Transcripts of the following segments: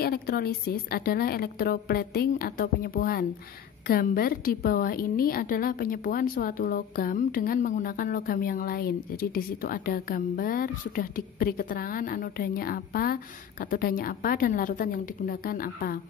aplikasi elektrolisis adalah electroplating atau penyepuhan. Gambar di bawah ini adalah penyepuhan suatu logam dengan menggunakan logam yang lain. Jadi di situ ada gambar, sudah diberi keterangan anodanya apa, katodanya apa, dan larutan yang digunakan apa.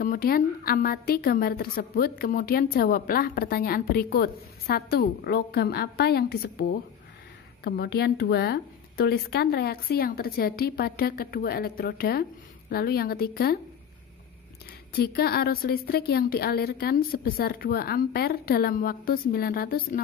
Kemudian amati gambar tersebut, kemudian jawablah pertanyaan berikut. 1. Logam apa yang disepuh? Kemudian 2. Tuliskan reaksi yang terjadi pada kedua elektroda. Lalu yang ketiga, jika arus listrik yang dialirkan sebesar 2 ampere dalam waktu 965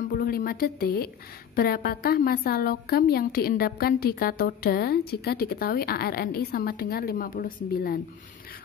detik, berapakah massa logam yang diendapkan di katoda jika diketahui ARNI sama dengan 59?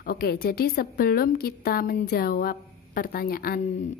Oke, jadi sebelum kita menjawab pertanyaan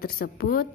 tersebut,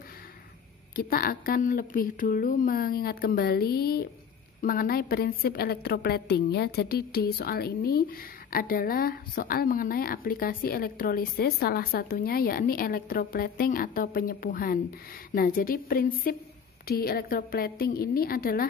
kita akan lebih dulu mengingat kembali mengenai prinsip electroplating ya. Jadi di soal ini adalah soal mengenai aplikasi elektrolisis, salah satunya yakni electroplating atau penyepuhan. Nah, jadi prinsip di electroplating ini adalah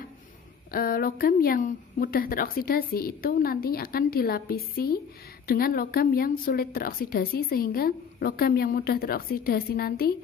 logam yang mudah teroksidasi itu nantinya akan dilapisi dengan logam yang sulit teroksidasi, sehingga logam yang mudah teroksidasi nanti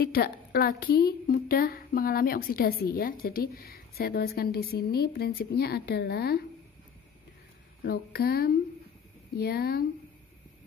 tidak lagi mudah mengalami oksidasi ya. Jadi saya tuliskan di sini prinsipnya adalah logam yang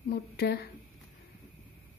mudah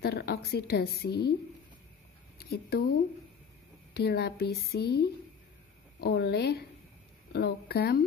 teroksidasi itu dilapisi oleh logam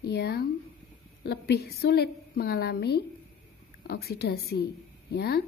yang lebih sulit mengalami oksidasi ya.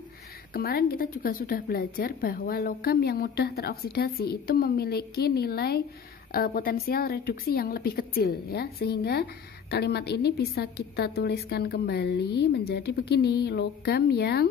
Kemarin kita juga sudah belajar bahwa logam yang mudah teroksidasi itu memiliki nilai potensial reduksi yang lebih kecil ya, sehingga kalimat ini bisa kita tuliskan kembali menjadi begini: logam yang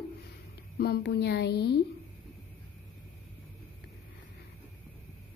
mempunyai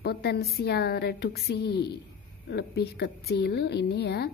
potensial reduksi lebih kecil ini ya,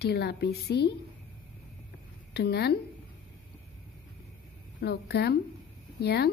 dilapisi dengan logam yang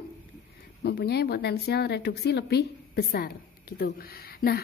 mempunyai potensial reduksi lebih besar gitu. Nah,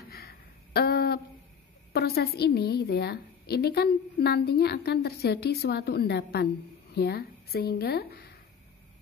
proses ini gitu ya, ini kan nantinya akan terjadi suatu endapan ya, sehingga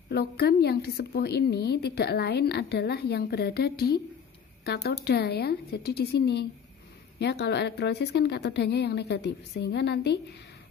logam yang disepuh ini tidak lain adalah yang berada di katoda ya. Jadi di sini ya, kalau elektrolisis kan katodanya yang negatif, sehingga nanti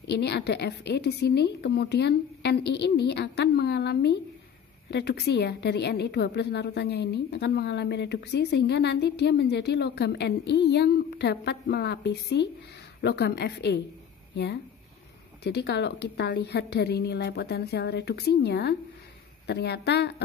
ini ada Fe di sini, kemudian Ni ini akan mengalami reduksi ya, dari Ni2+ larutannya ini akan mengalami reduksi, sehingga nanti dia menjadi logam Ni yang dapat melapisi logam Fe ya. Jadi kalau kita lihat dari nilai potensial reduksinya, ternyata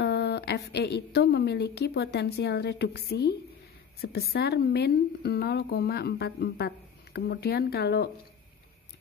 Fe itu memiliki potensial reduksi sebesar min 0,44. Kemudian kalau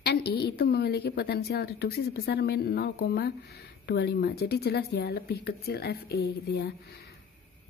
Ni itu memiliki potensial reduksi sebesar min 0,25. Jadi jelas ya, lebih kecil Fe gitu ya.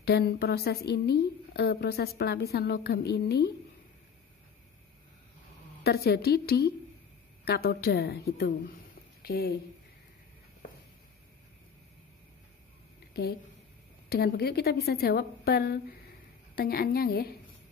Dan proses ini, proses pelapisan logam ini terjadi di katoda gitu. Oke. Dengan begitu kita bisa jawab pertanyaannya ya.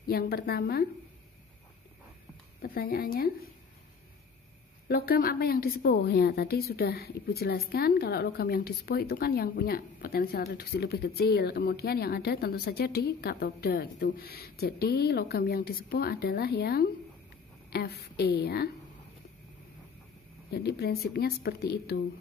Yang pertama, pertanyaannya, logam apa yang disepuh ya? Tadi sudah Ibu jelaskan kalau logam yang disepuh itu kan yang punya potensial reduksi lebih kecil, kemudian yang ada tentu saja di katoda gitu. Jadi logam yang disepuh adalah yang Fe ya. Jadi prinsipnya seperti itu.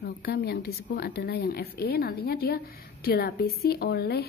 Logam yang disepuh adalah yang Fe, nantinya dia dilapisi oleh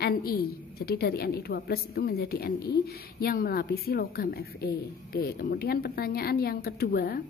Ni. Jadi dari Ni2+ itu menjadi Ni yang melapisi logam Fe. Oke, kemudian pertanyaan yang kedua,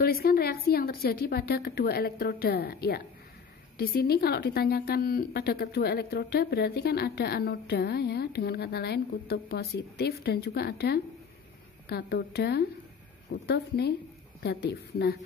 tuliskan reaksi yang terjadi pada kedua elektroda. Ya, di sini kalau ditanyakan pada kedua elektroda berarti kan ada anoda ya, dengan kata lain kutub positif, dan juga ada katoda kutub negatif. Nah,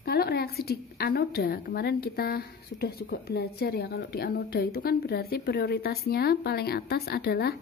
kalau reaksi di anoda, kemarin kita sudah juga belajar ya, kalau di anoda itu kan berarti prioritasnya paling atas adalah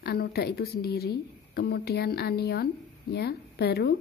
anoda itu sendiri, kemudian anion ya, baru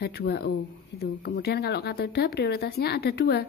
H2O itu. Kemudian kalau katoda prioritasnya ada dua,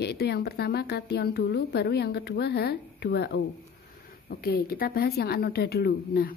yaitu yang pertama kation dulu, baru yang kedua H2O. Oke, kita bahas yang anoda dulu. Nah,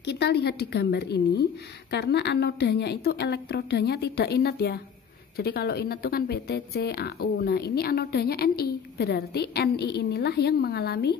kita lihat di gambar ini, karena anodanya itu elektrodanya tidak inet ya. Jadi kalau inet itu kan PTC, AU. Nah, ini anodanya Ni. Berarti Ni inilah yang mengalami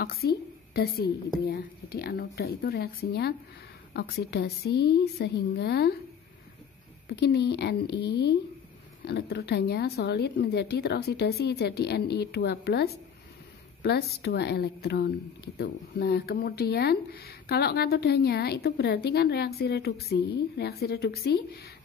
oksidasi gitu ya. Jadi anoda itu reaksinya oksidasi sehingga begini, Ni elektrodanya solid menjadi teroksidasi jadi Ni2+ plus 2 elektron gitu. Nah, kemudian kalau katodanya itu berarti kan reaksi reduksi.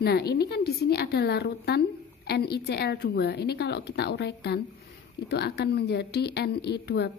Nah, ini kan di sini ada larutan NiCl2. Ini kalau kita uraikan itu akan menjadi Ni2+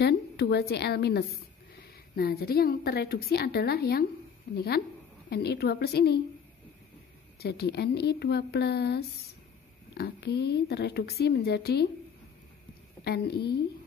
dan 2Cl-. Nah, jadi yang tereduksi adalah yang ini kan Ni2+ ini. Jadi Ni2+ tereduksi menjadi Ni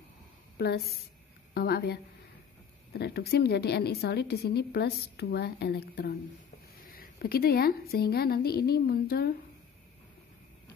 plus, tereduksi menjadi Ni solid di sini plus 2 elektron. Begitu ya, sehingga nanti ini muncul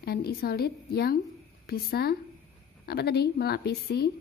Ni solid yang bisa melapisi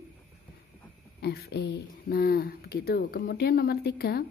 Fe. Nah, begitu. Kemudian nomor 3,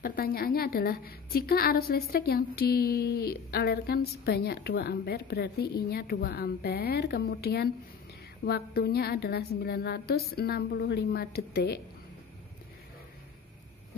pertanyaannya adalah jika arus listrik yang dialirkan sebanyak 2 ampere, berarti I-nya 2 ampere, kemudian waktunya adalah 965 detik.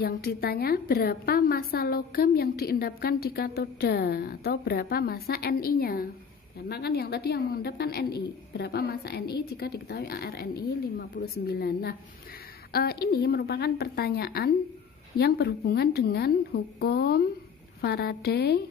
Yang ditanya berapa massa logam yang diendapkan di katoda atau berapa massa Ni-nya. Karena kan yang tadi yang mengendapkan Ni. Berapa massa Ni jika diketahui ArNi 59. Nah, ini merupakan pertanyaan yang berhubungan dengan hukum Faraday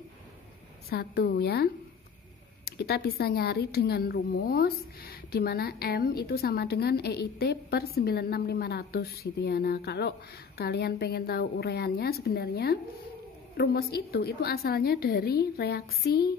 1 ya. Kita bisa nyari dengan rumus di mana M itu sama dengan EIT per 96500 gitu ya. Nah, kalau kalian pengen tahu uraiannya, sebenarnya rumus itu asalnya dari reaksi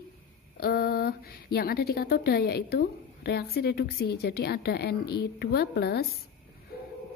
yang ada di katoda, yaitu reaksi reduksi. Jadi ada Ni2+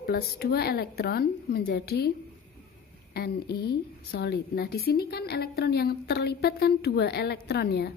plus 2 elektron menjadi Ni solid. Nah, di sini kan elektron yang terlibat kan 2 elektron ya.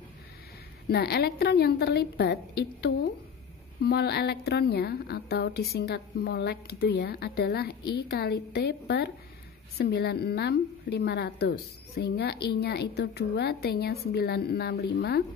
Nah, elektron yang terlibat itu mol elektronnya atau disingkat molek gitu ya, adalah I kali T per 96500. Sehingga I-nya itu 2, T-nya 965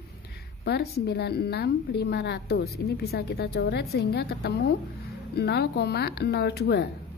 per 96500. Ini bisa kita coret sehingga ketemu 0,02.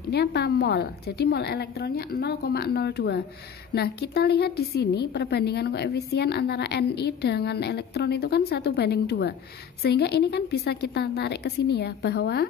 Ini apa? Mol. Jadi mol elektronnya 0,02. Nah, kita lihat di sini perbandingan koefisien antara Ni dengan elektron itu kan 1:2. Sehingga ini kan bisa kita tarik ke sini ya, bahwa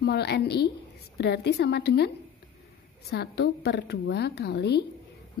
mol Ni berarti sama dengan 1/2 kali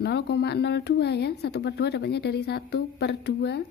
0,02 ya. 1/2 dapatnya dari 1/2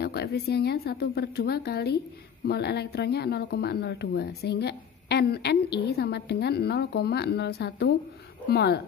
ya, koefisiennya 1/2 kali mol elektronnya 0,02. Sehingga Ni sama dengan 0,01 mol.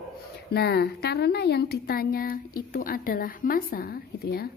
Nah, karena yang ditanya itu adalah massa gitu ya,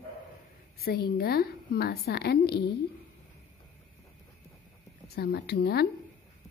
sehingga massa Ni sama dengan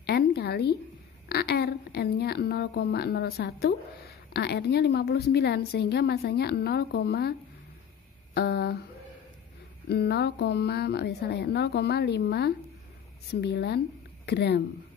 N kali Ar. N-nya 0,01, Ar-nya 59, sehingga massanya 0,59 gram.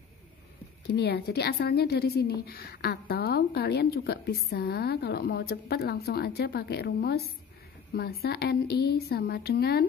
Gini ya, jadi asalnya dari sini. Atau kalian juga bisa kalau mau cepat langsung aja pakai rumus massa Ni sama dengan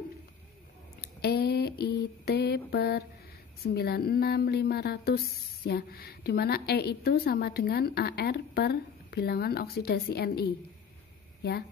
EIT per 96500 ya, dimana E itu sama dengan Ar per bilangan oksidasi Ni ya.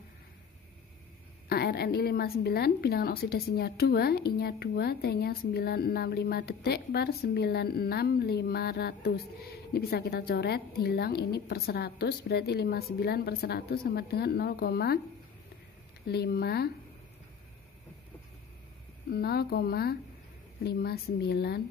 ArNi 59, bilangan oksidasinya 2, I-nya 2, T-nya 965 detik per 96500. Ini bisa kita coret, hilang ini per 100, berarti 59 per 100 sama dengan 0,59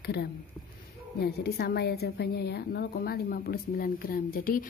gram. Ya, jadi sama ya jawabannya ya, 0,59 gram. Jadi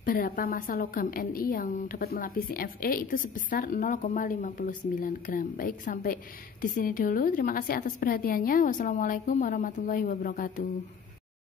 berapa massa logam Ni yang dapat melapisi Fe itu sebesar 0,59 gram. Baik, sampai di sini dulu. Terima kasih atas perhatiannya. Wassalamualaikum warahmatullahi wabarakatuh.